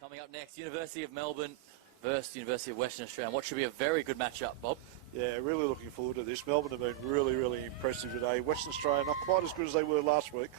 Coming up next, University of Melbourne versus University of Western Australia. What should be a very good matchup, Bob? Yeah, really looking forward to this. Melbourne have been really, really impressive today. Western Australia not quite as good as they were last week,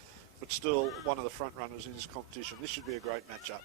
but still one of the front runners in this competition. This should be a great matchup.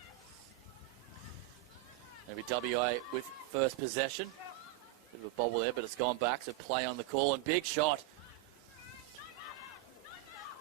Maybe WA with first possession. Bit of a bobble there, but it's gone back, so play on the call, and big shot.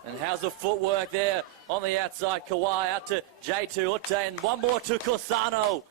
And how's the footwork there on the outside? Kawhi out to J2 and one more to Corsano.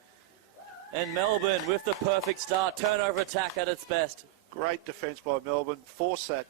And Melbourne with the perfect start. Turnover attack at its best. Great defence by Melbourne. Force that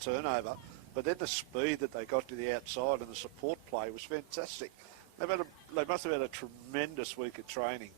turnover. But then the speed that they got to the outside and the support play was fantastic. They must have had a tremendous week of training,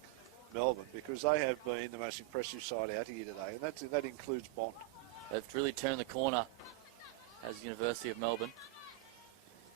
Melbourne, because they have been the most impressive side out here today. And that includes Bond. They've really turned the corner as University of Melbourne.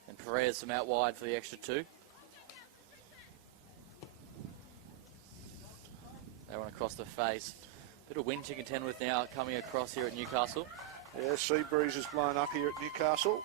And Perez from out wide for the extra two. They run across the face. Bit of wind to contend with now coming across here at Newcastle. Yeah, sea breeze is blowing up here at Newcastle.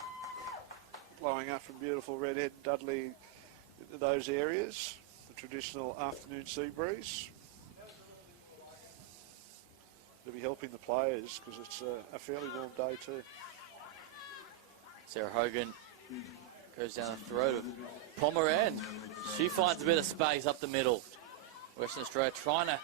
Blowing up from beautiful Redhead and Dudley into those areas. The traditional afternoon sea breeze. It'll be helping the players because it's a fairly warm day too. Sarah Hogan goes down the throat of Pomeran. She finds a bit of space up the middle. Western Australia trying to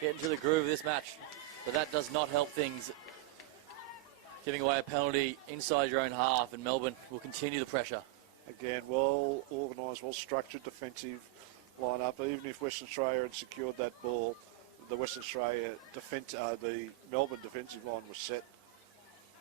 get into the groove of this match, but that does not help things. Giving away a penalty inside your own half, and Melbourne will continue the pressure. Again, well organised, well structured defensive line-up. Even if Western Australia had secured that ball, the Western Australia the Melbourne defensive line was set.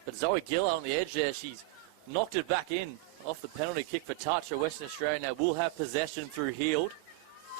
But Zoe Gillard on the edge there, she's knocked it back in off the penalty kick for touch. So Western Australia now will have possession through Heald,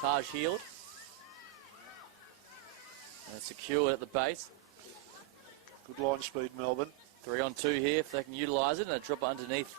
Taj Heald. And secured at the base. Good line speed, Melbourne. 3-on-2 here if they can utilise it, and a drop underneath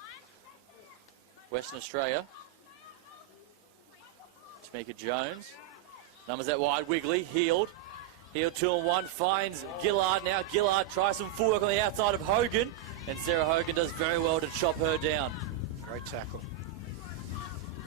Western Australia. Tamika Jones. Numbers that wide, Wigley, Heald. Heald 2-on-1, finds Gillard. Now Gillard tries some footwork on the outside of Hogan, and Sarah Hogan does very well to chop her down. Great tackle.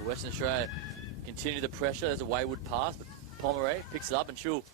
Western Australia continue the pressure. There's a wayward pass, but Pomeray picks it up and she'll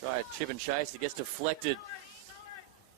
try a chip and chase. It gets deflected.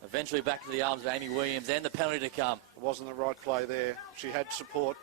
Eventually back to the arms of Amy Williams, and the penalty to come. It wasn't the right play there. She had support.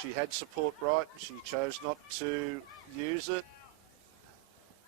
She had support right. She chose not to use it.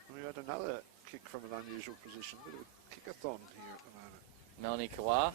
And we had another kick from an unusual position. A bit of a kick-a-thon here at the moment. Melanie Kawar,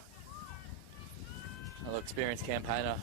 another experienced campaigner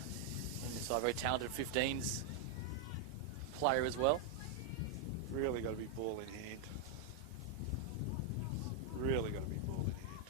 in this side, very talented 15s player as well. Really got to be ball in hand. Really got to be ball in hand.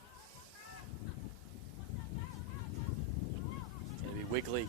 It's going to be Wigley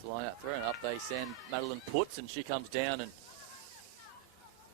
to line out through, and up they send Madeline Putz, and she comes down and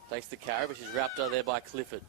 takes the carry, but she's wrapped up there by Clifford.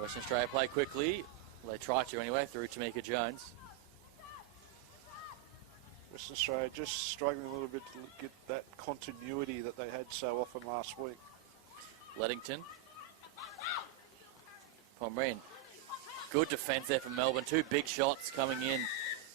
Western Australia play quickly. Well, they try to anyway, through Tamika Jones. Western Australia just struggling a little bit to get that continuity that they had so often last week. Leddington. Pomeran. Good defence there from Melbourne. Two big shots coming in.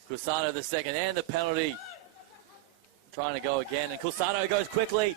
Corsano the second, and the penalty. Trying to go again, and Corsano goes quickly.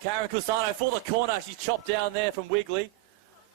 Karen Corsano for the corner. She's chopped down there from Wigley.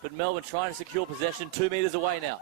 But Melbourne trying to secure possession 2 metres away now.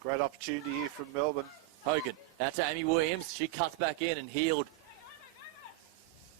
Great opportunity here from Melbourne. Hogan out to Amy Williams. She cuts back in and Heald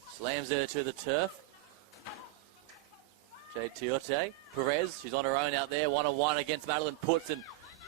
slams her to the turf. Jade Tiote. Perez, she's on her own out there, 1-on-1 against Madeline Putz, and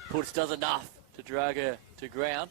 Putz does enough to drag her to ground.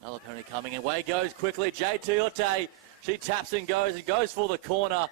Another penalty coming, and away goes quickly. Jade Tiote, she taps and goes for the corner.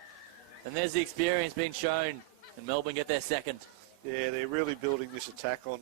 And there's the experience being shown, and Melbourne get their second. Yeah, they're really building this attack on,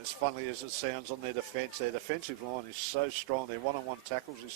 as funny as it sounds, on their defence. Their defensive line is so strong. Their one-on-one tackles is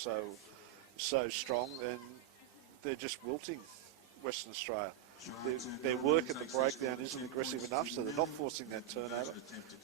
so strong, and they're just wilting Western Australia. Their work at the breakdown isn't aggressive enough, so they're not forcing that turnover.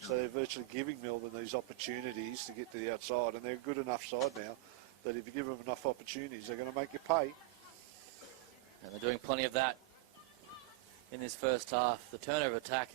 So they're virtually giving Melbourne these opportunities to get to the outside, and they're a good enough side now that if you give them enough opportunities, they're going to make you pay. And they're doing plenty of that in this first half. The turnover attack,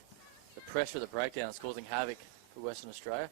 the pressure, the breakdown is causing havoc for Western Australia.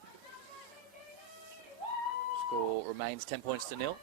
Score remains 10 points to nil.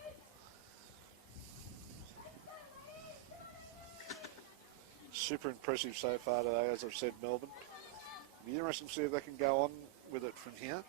Super impressive so far today, as I've said, Melbourne. It'll be interesting to see if they can go on with it from here.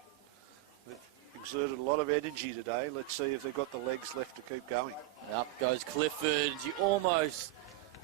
They've exerted a lot of energy today. Let's see if they've got the legs left to keep going. Up goes Clifford. She almost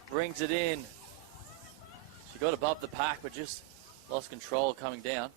brings it in. She got above the pack, but just lost control coming down.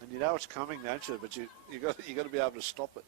And you know it's coming, don't you? But you got to be able to stop it.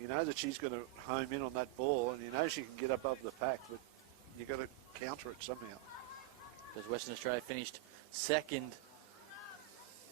You know that she's going to home in on that ball, and you know she can get above the pack, but you got to counter it somehow. Because Western Australia finished second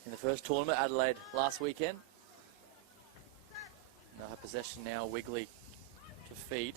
in the first tournament, Adelaide, last weekend. Now her possession now, Wigley to feed.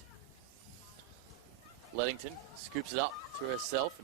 Leddington scoops it up to herself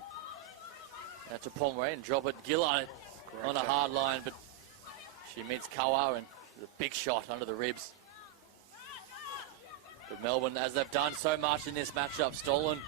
and to Pomeroy and drop it. Gillard on a hard line, but she meets Kawa and a big shot under the ribs. But Melbourne, as they've done so much in this matchup, stolen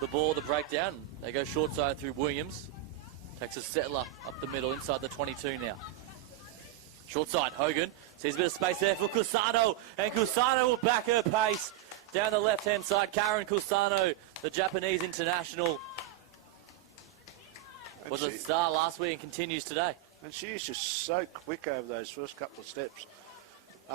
the ball, the breakdown. They go short side through Williams. Takes a settler up the middle, inside the 22 now. Short side, Hogan sees a bit of space there for Kusano, and Kusano will back her pace. Down the left-hand side, Karen Kusano, the Japanese international. Was a star last week and continues today. And she is just so quick over those first couple of steps.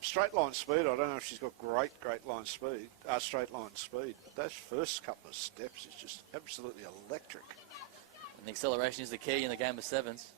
Straight line speed, I don't know if she's got great line speed, straight line speed, but those first couple of steps is just absolutely electric. And the acceleration is the key in the game of sevens.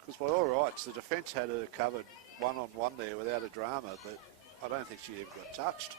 Because by all rights, the defence had her covered one-on-one there without a drama, but I don't think she ever got touched.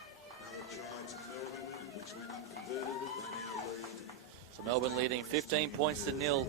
So Melbourne leading 15 points to nil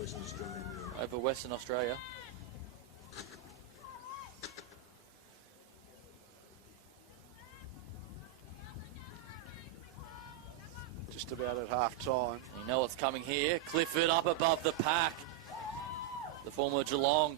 over Western Australia. Just about at half-time. You know what's coming here. Clifford up above the pack. The former Geelong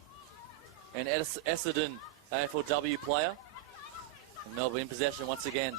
and Essendon AFLW player. And Melbourne in possession once again.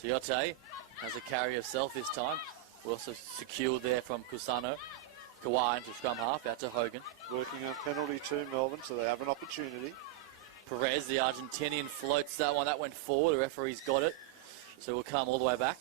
Tiote has a carry herself this time. We're also secured there from Kusano. Kawhi into scrum half, out to Hogan. Working on penalty to Melbourne, so they have an opportunity. Perez, the Argentinian, floats that one. That went forward. The referee's got it. So we'll come all the way back.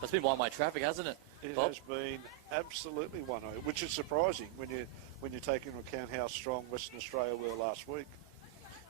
That's been one-way traffic, hasn't it, Bob? It has been absolutely one-way, which is surprising when you take into account how strong Western Australia were last week.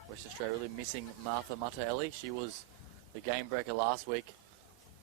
Western Australia really missing Martha Mataeli. She was the game breaker last week,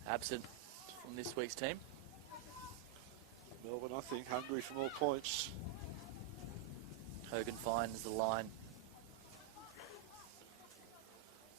absent from this week's team. Melbourne, I think, hungry for more points. Hogan finds the line.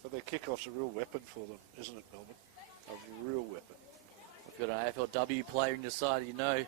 But their kickoff's a real weapon for them, isn't it, Melbourne? A real weapon. If you've got an AFLW player in your side, you know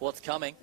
what's coming.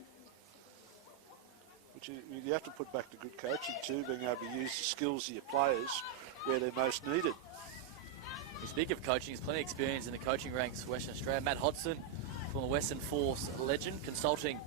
But you have to put back to good coaching too, being able to use the skills of your players where they're most needed. We speak of coaching, there's plenty of experience in the coaching ranks for Western Australia. Matt Hodson, from the Western Force legend, consulting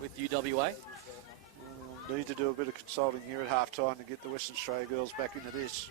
with UWA. Need to do a bit of consulting here at half-time to get the Western Australia girls back into this.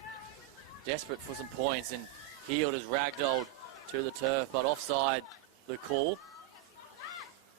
Desperate for some points, and Heald is ragdolled to the turf, but offside the call.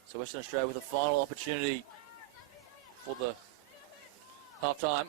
So Western Australia with a final opportunity for the half-time.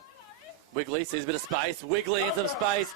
Wigley sees a bit of space. Wigley in some space.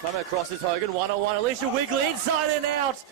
Coming across is Hogan, one-on-one. Alicia Wigley inside and out.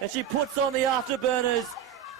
And she puts on the afterburners.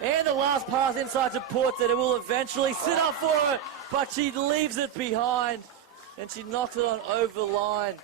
And the last pass inside to Port that it will eventually sit up for her. But she leaves it behind. And she knocks it on over the line.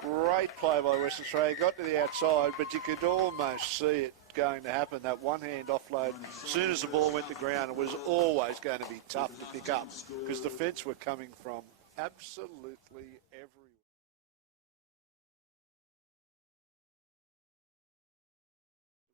Great play by Western Australia. Got to the outside, but you could almost see it going to happen. That one-hand offload, as soon as the ball went to ground, it was always going to be tough to pick up because defence were coming from absolutely everywhere.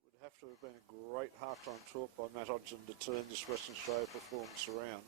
It would have to have been a great half-time talk by Matt Hodgson to turn this Western Australia performance around.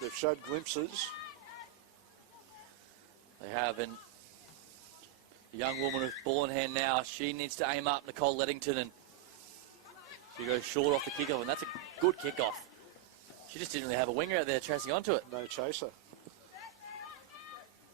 They've showed glimpses. They have, and the young woman with ball in hand now, she needs to aim up, Nicole Leddington, and she goes short off the kickoff, and that's a good kickoff. She just didn't really have a winger out there chasing onto it. No chaser.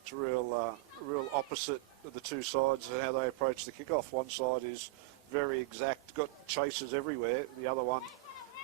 It's a real opposite of the two sides and how they approach the kickoff. One side is very exact, got chases everywhere. The other one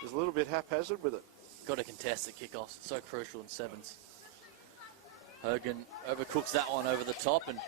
is a little bit haphazard with it. Got to contest the kickoffs. It's so crucial in sevens. Hogan overcooks that one over the top, and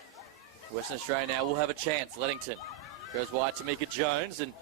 Western Australia now will have a chance. Leddington goes wide to Mika Jones and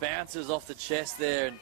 bounces off the chest there, and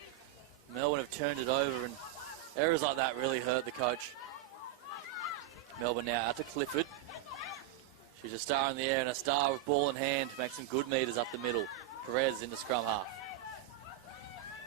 Melbourne have turned it over, and errors like that really hurt the coach. Melbourne now out to Clifford. She's a star in the air and a star with ball in hand. Makes some good meters up the middle. Perez into scrum half.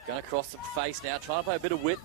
Going to cross the face now, trying to play a bit of width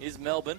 is Melbourne.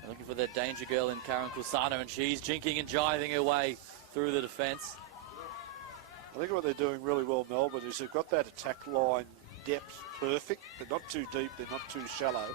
They're looking for that danger girl in Karen Kusana, and she's jinking and jiving her way through the defence. I think what they're doing really well, Melbourne, is they've got that attack line depth perfect. They're not too deep, they're not too shallow.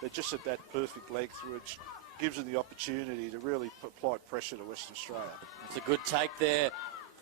They're just at that perfect length, which gives them the opportunity to really apply pressure to Western Australia. It's a good take there.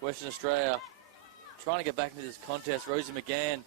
Western Australia trying to get back into this contest. Rosie McGann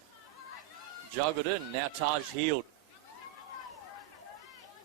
juggled it, and now Taj healed.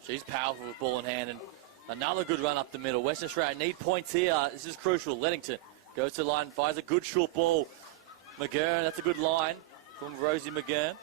She's powerful with ball in hand, and another good run up the middle. Western Australia need points here. This is crucial. Leddington goes to the line, fires a good short ball. McGurn, that's a good line from Rosie McGurn.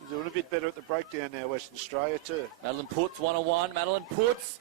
They're doing a bit better at the breakdown now, Western Australia too. Madeline Puts one-on-one. Madeline Puts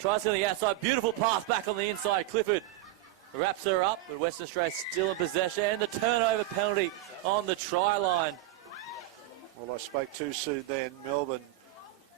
tries to go on the outside. Beautiful pass back on the inside. Clifford wraps her up, but Western Australia still in possession. And the turnover penalty on the try line. Well, I spoke too soon then. Melbourne,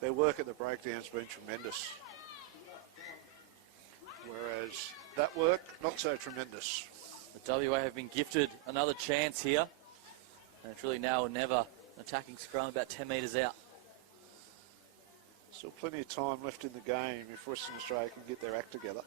their work at the breakdown's been tremendous. Whereas that work, not so tremendous. The WA have been gifted another chance here. And it's really now or never. Attacking scrum about 10 metres out. Still plenty of time left in the game if Western Australia can get their act together.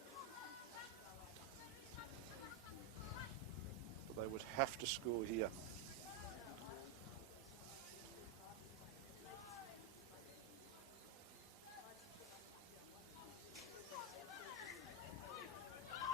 But they would have to score here.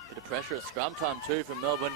Bit of pressure at scrum time too from Melbourne,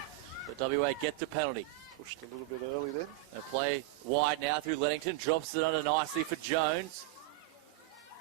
but WA gets a penalty. Pushed a little bit early then. They play wide now through Leddington, drops it under nicely for Jones.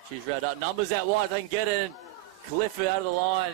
She's read up, numbers out wide, they can get it, and Clifford out of the line.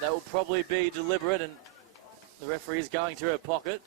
That will probably be deliberate, and the referee is going to her pocket.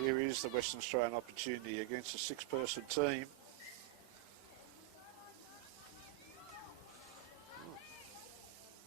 Here is the Western Australian opportunity against a six-person team.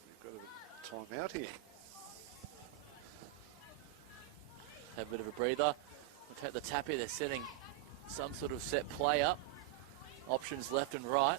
We've got a timeout here. Have a bit of a breather. We'll take the tap here. They're setting some sort of set play up. Options left and right.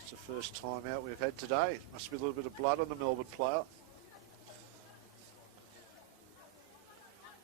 It's the first timeout we've had today. Must be a little bit of blood on the Melbourne player.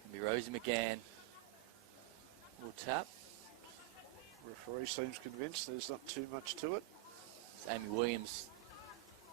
It'll be Rosie McGann. We'll tap. Referee seems convinced there's not too much to it. It's Amy Williams,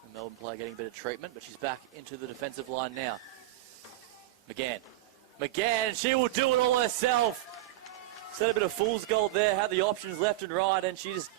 the Melbourne player, getting a bit of treatment, but she's back into the defensive line now. McGann. McGann, she will do it all herself. Set a bit of fool's gold there, had the options left and right, and she just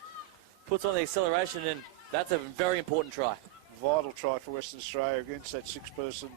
puts on the acceleration, and that's a very important try. Vital try for Western Australia against that six-person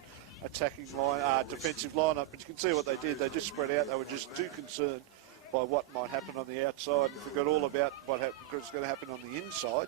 attacking line, defensive lineup. But you can see what they did. They just spread out. They were just too concerned by what might happen on the outside and forgot all about what was going to happen on the inside.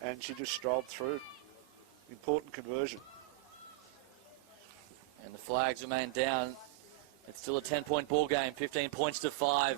And she just strolled through. Important conversion. And the flags remain down. It's still a 10-point ball game, 15 points to 5.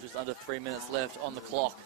Just under 3 minutes left on the clock.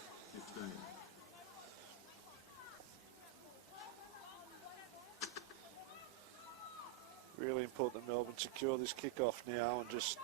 Really important that Melbourne secure this kickoff now and just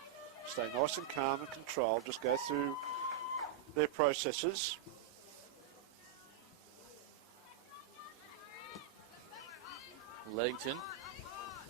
stay nice and calm and controlled. Just go through their processes. Leddington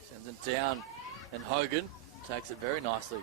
sends it down, and Hogan takes it very nicely.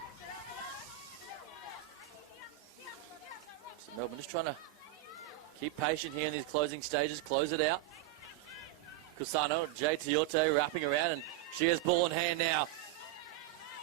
So Melbourne just trying to keep patient here in these closing stages, close it out. Cusano, Jay Tiote wrapping around, and she has ball in hand now.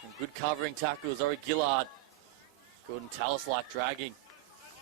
And good covering tackles, Ori Gillard. Gordon Tallis-like dragging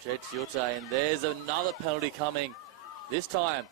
Jay Tiote, and there's another penalty coming, this time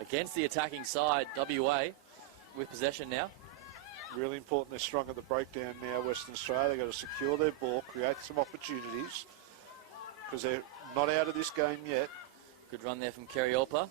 against the attacking side, WA. With possession now. Really important they're strong at the breakdown now, Western Australia. They've got to secure their ball, create some opportunities, because they're not out of this game yet. Good run there from Kerry Olper.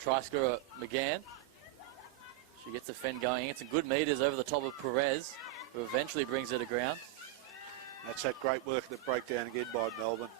try scorer McGann. She gets the fend going. It's some good meters over the top of Perez, who eventually brings her to ground. That's that great work at the breakdown again by Melbourne.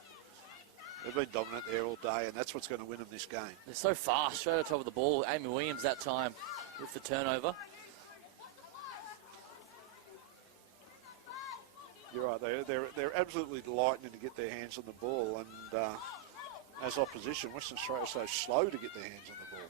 They've been dominant there all day, and that's what's going to win them this game. They're so fast, straight on top of the ball. Amy Williams that time with the turnover. You're right, they're absolutely lightning to get their hands on the ball, and as opposition, Western Australia is so slow to get their hands on the ball.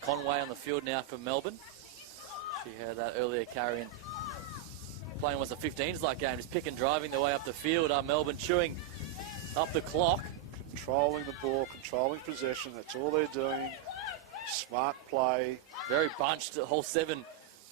Conway on the field now for Melbourne. She had that earlier carrying. Playing what's a 15s-like game, just pick and driving their way up the field. Melbourne chewing up the clock. Controlling the ball, controlling possession, that's all they're doing. Smart play. Very bunched, whole 7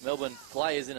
Melbourne players in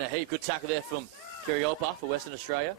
a heap. Good tackle there from Kiriopa for Western Australia.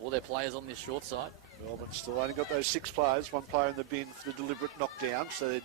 All their players on this short side. Melbourne still only got those 6 players, 1 player in the bin for the deliberate knockdown, so they're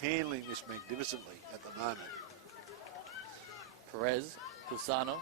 handling this magnificently at the moment. Perez, Cusano.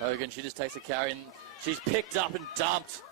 Hogan, she just takes a carry and she's picked up and dumped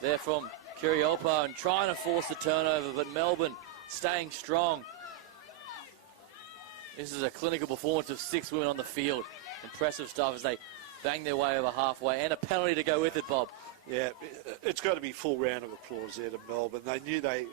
there from Kiriopa and trying to force the turnover, but Melbourne staying strong. This is a clinical performance of 6 women on the field. Impressive stuff as they bang their way over halfway, and a penalty to go with it, Bob. Yeah, it's got to be full round of applause there to Melbourne. They knew they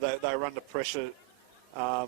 were under pressure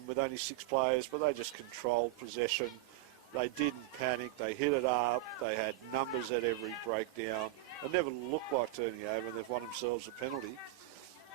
with only 6 players, but they just controlled possession. They didn't panic. They hit it up. They had numbers at every breakdown. It never looked like turning over, and they've won themselves a penalty.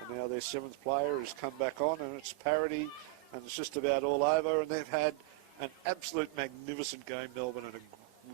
And now their 7th player has come back on, and it's parity, and it's just about all over. And they've had an absolute magnificent game, Melbourne, and a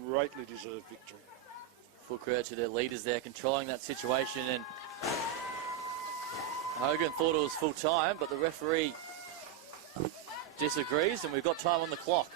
greatly deserved victory. Full credit to their leaders there, controlling that situation. And Hogan thought it was full time, but the referee disagrees, and we've got time on the clock.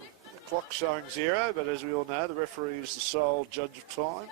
The clock showing 0, but as we all know, the referee is the sole judge of time.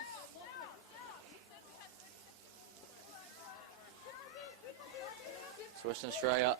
So Western Australia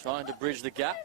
trying to bridge the gap.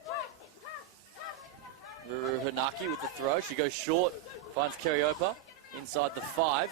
Ruru Hanaki with the throw. She goes short, finds Kiriopa inside the 5.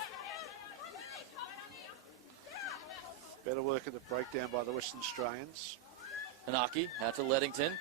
Better work at the breakdown by the Western Australians. Hanaki out to Leddington.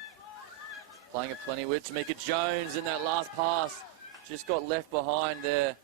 Playing it plenty with Tamika Jones in that last pass. Just got left behind there.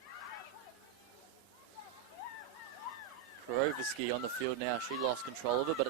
Karovsky on the field now. She lost control of it, but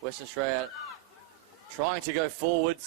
Western Australia trying to go forwards.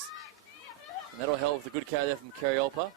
And that'll help with a good carry there from Kiriopa.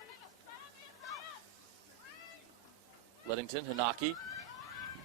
Leddington, Hanaki.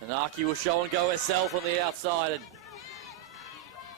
Hanaki will show and go herself on the outside.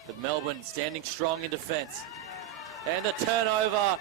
But Melbourne standing strong in defence. And the turnover.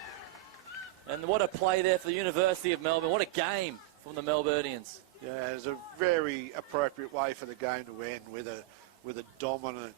And what a play there for the University of Melbourne. What a game from the Melburnians. Yeah, it's a very appropriate way for the game to end with a dominant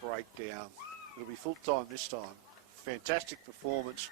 breakdown. It'll be full time this time. Fantastic performance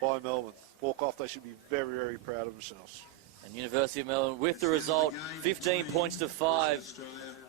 by Melbourne. Walk off, they should be very, very proud of themselves. And University of Melbourne with the result, 15 points to 5.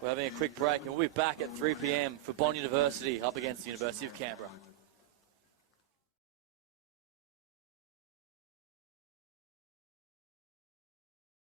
We're having a quick break and we'll be back at 3 p.m. for Bond University up against the University of Canberra.